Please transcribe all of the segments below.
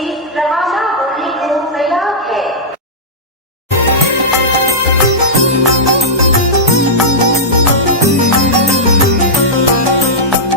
रवाना होने को तैयार है।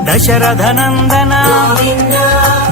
दशरथ नंदन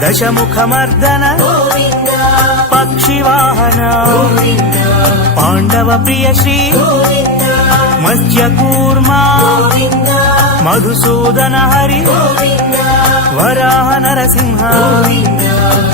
दशमुखमर्दन पक्षिवाहन पांडव प्रिय श्री मत्स्यकूर्मा मधुसूदन हरि वराह नरसिंह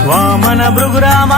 वामन भृगुराम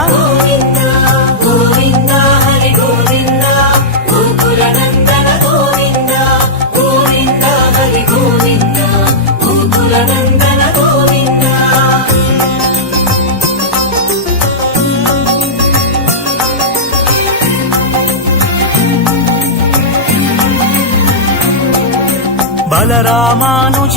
बलरामानुज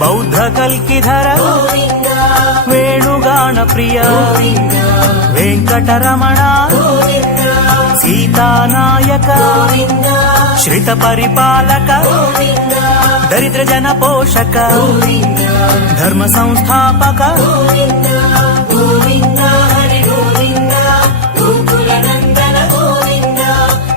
बौद्ध कल्किधर वेणुगान प्रिय वेंकटरमण सीतानायक श्रित परिपालक दरिद्र जन पोषक धर्म संस्थापक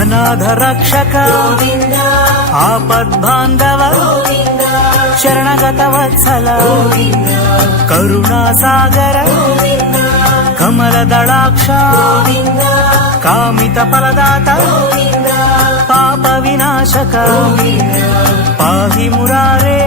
अनाथ रक्षक आपद्बांधव शरणगत वत्सल करुणा सागर कमल दलाक्ष कामित फलदाता पाप विनाशक पाहि मुरारे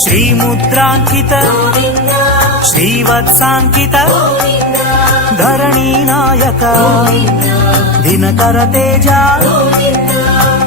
श्रीमुद्रांकित श्रीवत्सांकित धरणी नायक दिनकर तेजा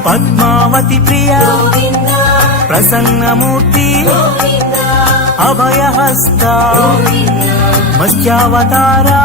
पद्मावती प्रिय प्रसन्न मूर्ति अभयहस्त मत्स्यावतारा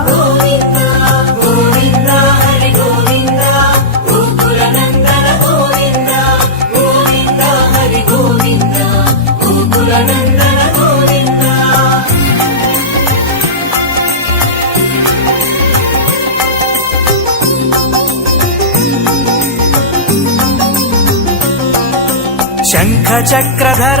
शंख चक्रधर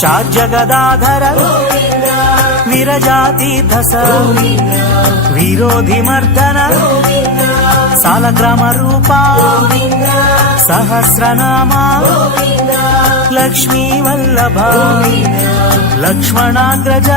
शार्जगदाधर विरजातीधस विरोधि मर्दन सालग्राम रूपा सहस्रनामा लक्ष्मी वल्लभ लक्ष्मणाग्रज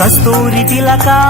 कस्तूरी तिलका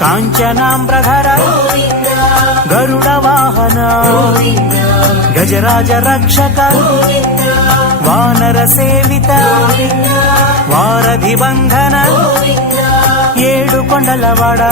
कांचनाम्रधर गरुड़ वाहन गजराज रक्षक वानर सेवित वारधि बंधन ఏడు కొండలవాడ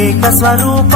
ఏక స్వరూప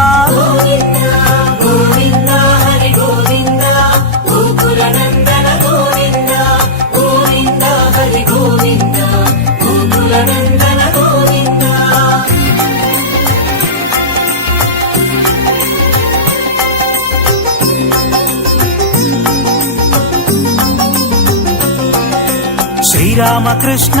శ్రీరామకృష్ణ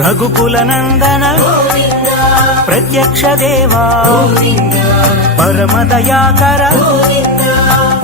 रघुकुल नंदन प्रत्यक्ष देवा परम दयाकर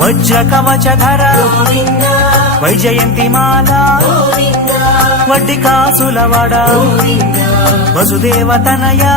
वज्र कवचधर वैजयंती माला वड्डिकासुलवड वसुदेव तनया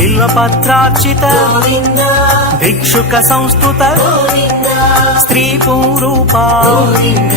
బిల్వపత్రార్చిత గోవింద భిక్షుక సంస్థుత గోవింద స్త్రీ పూరూప గోవింద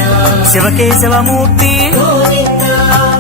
శివకేశవమూర్తి గోవింద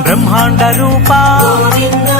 బ్రహ్మాండ రూప గోవింద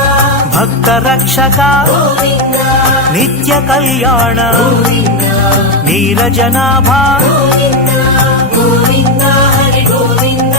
భక్త రక్షక గోవింద నిత్య కళ్యాణ గోవింద నీరజనాభ గోవింద గోవింద హరి గోవింద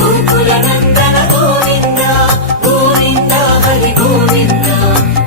గోకుల నందన గోవింద గోవింద హరి గోవింద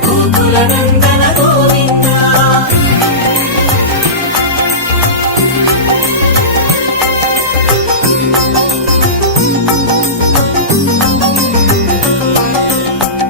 గోకుల నందన గోవింద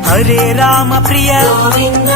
హరే రామ ప్రియ గోవింద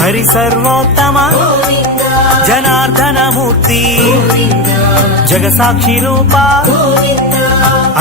హరి సర్వోత్తమ గోవింద జనార్దన మూర్తి గోవింద జగసాక్షి రూప గోవింద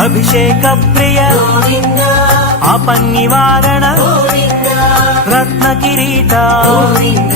అభిషేక ప్రియ గోవింద ఆపన్నివారణ గోవింద రత్న కిరీట గోవింద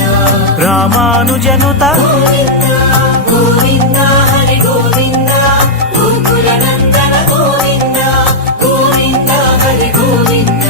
రామానుజనుత గోవింద గోవింద హరి గోవింద గోకుల నందన గోవింద గోవింద హరి గోవింద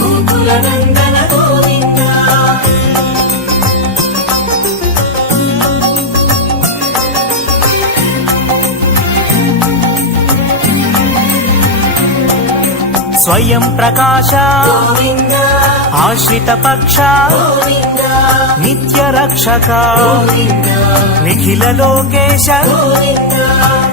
గోకుల నందన గోవింద స్వయం ప్రకాశ గోవింద ఆశ్రిత పక్ష గోవింద నిత్య రక్షక గోవింద నిఖిల లోకేశ గోవింద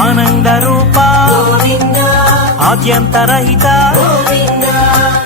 ఆనంద రూప గోవింద ఆద్యంతరహిత గోవింద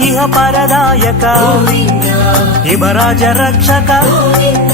ఇహ పరదాయక గోవింద యువరాజ రక్షక గోవింద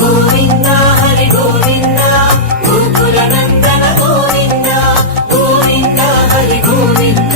గోవింద హరి గోవింద గోకుల నందన గోవింద గోవింద హరి గోవింద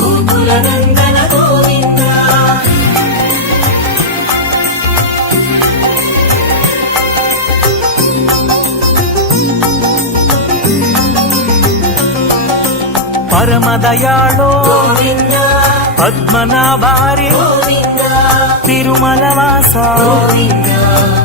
గోకుల నందన గోవింద పరమదయాళో గోవింద పద్మనాభారి గోవింద తిరుమలవాస గోవింద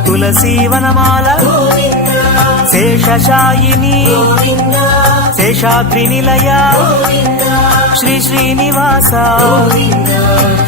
తులసీవనమాల గోవింద శేషశాయిని గోవింద శేషాద్రి నిలయ గోవింద శ్రీ శ్రీనివాస గోవింద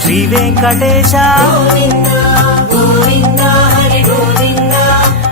శ్రీ వెంకటేశ గోవింద గోవింద హరి గోవింద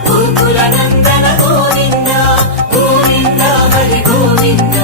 గోకుల నందన గోవింద గోవింద హరి గోవింద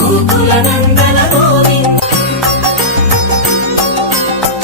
గోకుల నందన గోవింద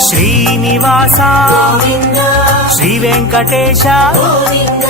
శ్రీనివాస గోవింద శ్రీ వెంకటేశ గోవింద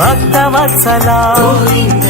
భక్తవత్సల గోవింద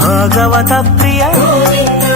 భగవత ప్రియ గోవింద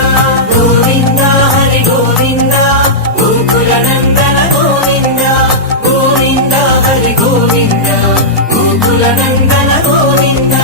గోవింద హరి గోవింద గోకుల నందన గోవింద గోవింద హరి గోవింద గోకుల నందన గోవింద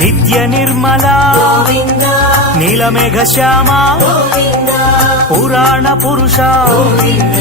నిత్య నిర్మల గోవింద నీలమేఘ శ్యామ గోవింద పురాణ పురుష గోవింద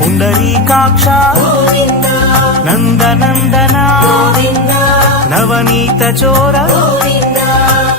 పుండరీకాక్ష గోవింద నందనందన గోవింద నవనీత చోర గోవింద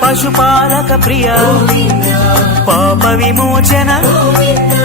పశుపాలక ప్రియ గోవింద పాప విమోచన గోవింద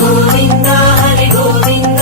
గోవింద హరి గోవింద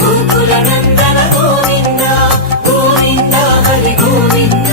గోకుల నందన గోవింద గోవింద హరి గోవింద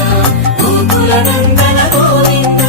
గోకుల నందన గోవింద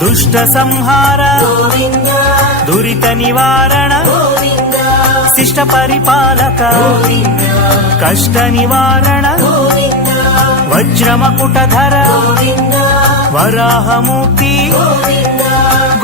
దుష్ట సంహార గోవింద దురిత నివారణ గోవింద శిష్ట పరిపాలక గోవింద కష్ట నివారణ గోవింద వజ్రమకుటధర గోవింద వరాహమూర్తి గోవింద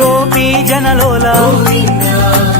గోపీ జనలోల గోవింద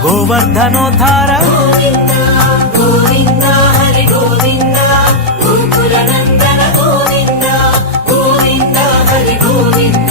గోవర్ధనోద్ధార గోవింద గోవింద హరి గోవింద గోకుల నందన గోవింద గోవింద హరి గోవింద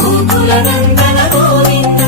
గోకుల నందన గోవింద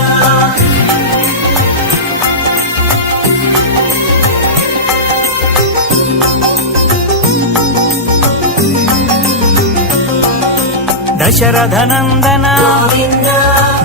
దశరథనందన గోవింద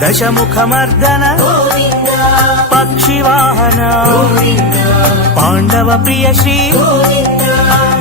దశముఖమర్దన గోవింద పక్షివాహన గోవింద పాండవ ప్రియ శ్రీ గోవింద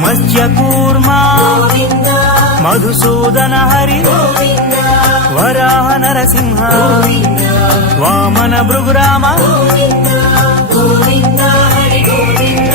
మత్స్యకూర్మా గోవింద మధుసూదన హరి గోవింద వరాహ నరసింహ గోవింద వామన భృగురామ గోవింద గోవింద హరి గోవింద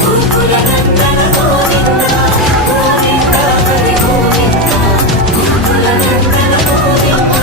గోకుల నందన గోవింద గోవింద హరి గోవింద గోకుల నందన గోవింద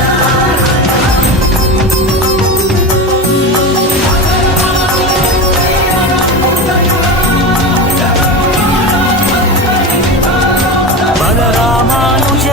బలరామానుజ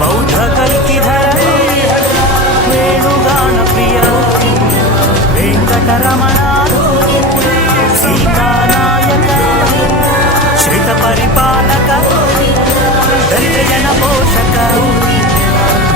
బౌద్ధ కల్కిధర వేణుగాన ప్రియ వెంకటరమణ సీతానాయక శ్రిత పరిపాలక దళిత జన పోషక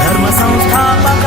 ధర్మ సంస్థాపక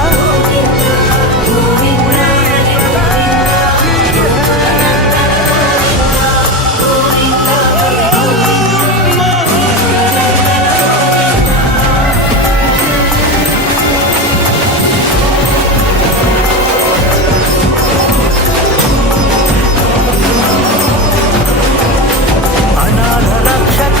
అనాథ రక్షక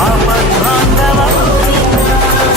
ఆపద్బాంధవ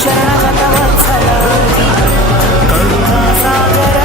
శరణగత వత్సల కరుణాసాగర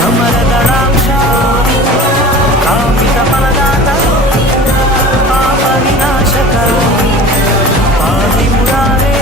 కమలదళాక్ష కామిత ఫలదాత పాప వినాశక పాది మురారే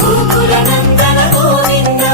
గోకుల నందన గోవింద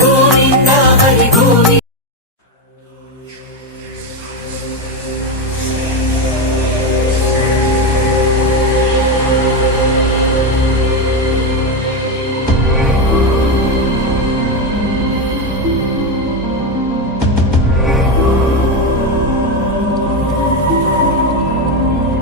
గోవింద హరి గోవింద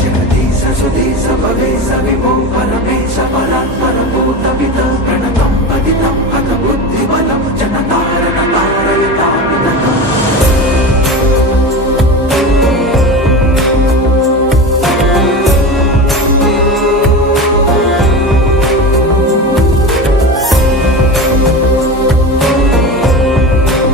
జగదీశ సుదీశ భవేశ విభో పరమేశ పరాత్పర భూత పిత